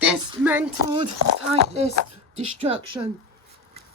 Dismantled Titleist destruction.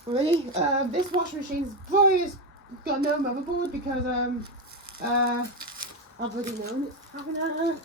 Ready? This washing machine's probably got no motherboard because I've already known it's having a.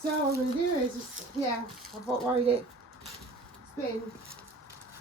So what I'm gonna do is just I've wired it spin.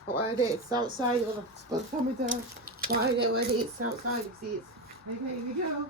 I wired it. It's outside. Or the speedometer. Wired it already. It's outside. You see, it's okay. Here we go.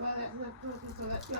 Well, that's enough focus. So let's go.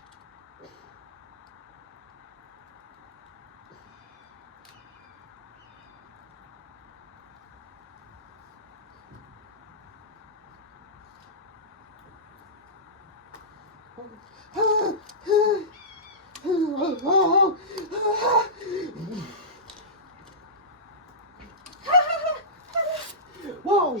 Whoa!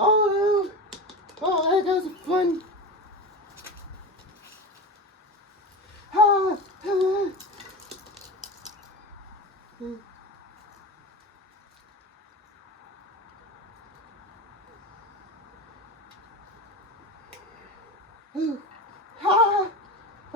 Oh, oh, there goes the fun.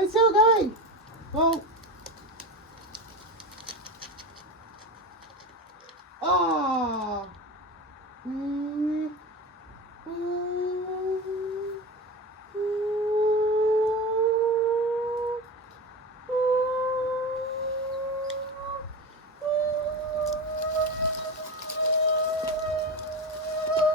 It's still going. Well, oh.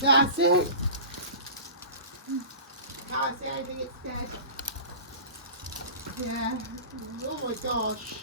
That's it. Can't see anything, it's dead. Yeah. Oh my gosh.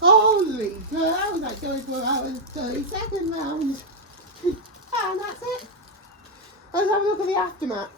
Holy cow, that was like going for about a 30-second round. And that's it. Let's have a look at the aftermath.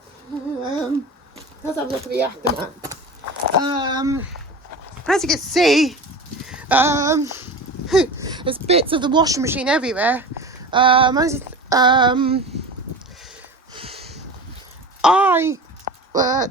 As you can see, there's bits of the washing machine everywhere.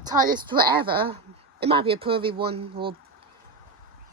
Titleist whatever. It might be a pervy one, or to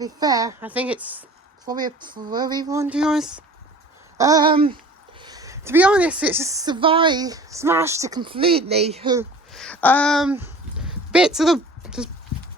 be fair, I think it's probably a pervy one, to be honest. To be honest, it's just smashed it completely. Bits of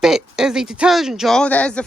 the detergent jar. There's the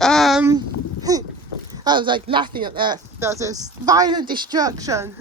I was like laughing at that. There's this violent destruction.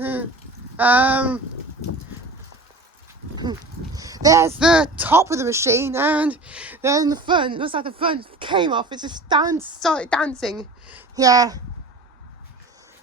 There's the top of the machine, and then the front. Looks like the front came off. It just started dancing. Yeah.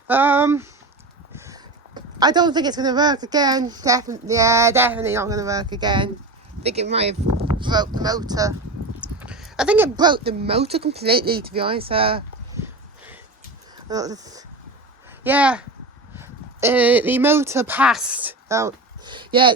I don't think it's going to work again. Definitely not going to work again. I think it might have broke the motor. I think it broke the motor completely, to be honest. The motor passed. Oh, yeah,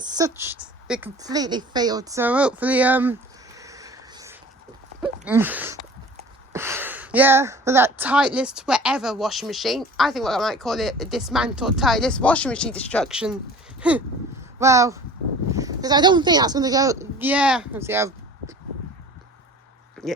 it completely failed. So hopefully, with that Titleist whatever washing machine, I think what I might call it a dismantled Titleist washing machine destruction. Well, because I don't think that's going to go. Yeah, let's see how. Yeah.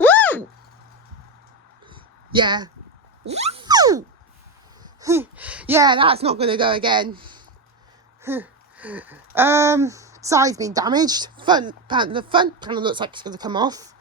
Woo! Yeah. Woo! Yeah, that's not going to go again. Side's been damaged. The front panel looks like it's going to come off.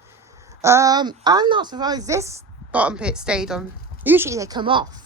I'm not surprised this bottom bit stayed on. Usually they come off.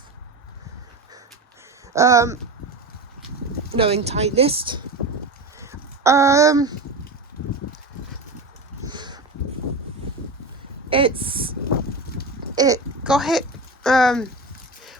Knowing Titleist. It got hit, but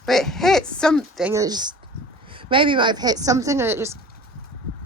it hit something and it just, maybe it might have hit something and it just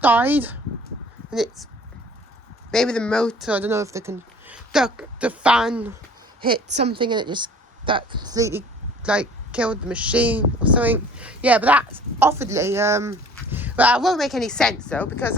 died. And it's, maybe the motor, I don't know if the fan hit something and it just, that completely, like, killed the machine or something. Yeah, but that's awfully, but that won't make any sense though, because,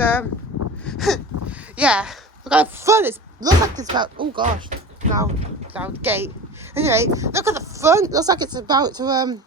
yeah, look how fun it looks like it's about, oh gosh, loud gate. Anyway, look at the front, looks like it's about to,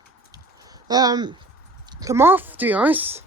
come off, to be honest.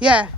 Yeah.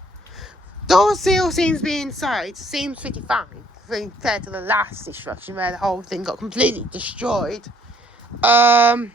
Door seal seems to be inside, seems pretty fine, compared to the last destruction where the whole thing got completely destroyed. Have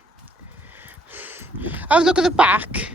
a look at the back.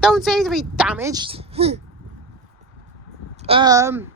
Don't seem to be damaged. The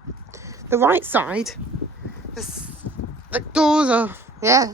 right side, the doors are, yeah,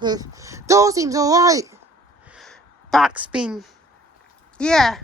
the door seems alright. Back's been, yeah,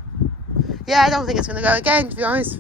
I don't think it's going to go again, to be honest.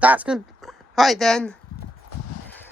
That's going to, right then,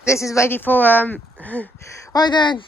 this is ready for, right then,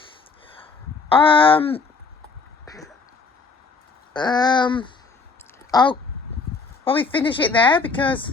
I'll probably finish it there because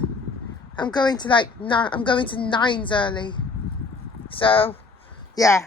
I'm going to I'm going to Nines early. So, yeah.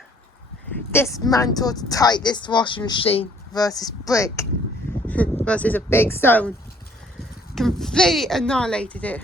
Dismantled Titleist washing machine versus brick versus a big stone. Completely annihilated it.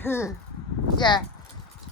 Yeah.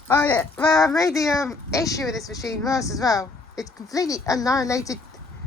Oh yeah. Well, I made the issue with this machine worse as well. It completely annihilated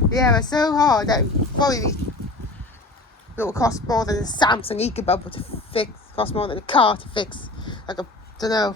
the error so hard that it will cost more than a Samsung EcoBubble to fix. Cost more than a car to fix. Like a, don't know,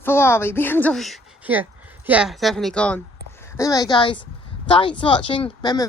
Ferrari, BMW. Yeah, definitely gone. Anyway, guys, thanks for watching. Remember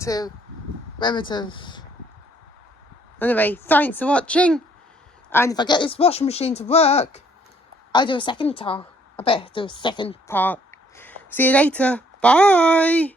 to. Anyway, thanks for watching. And if I get this washing machine to work, I'll do a second part. I better do a second part. See you later. Bye.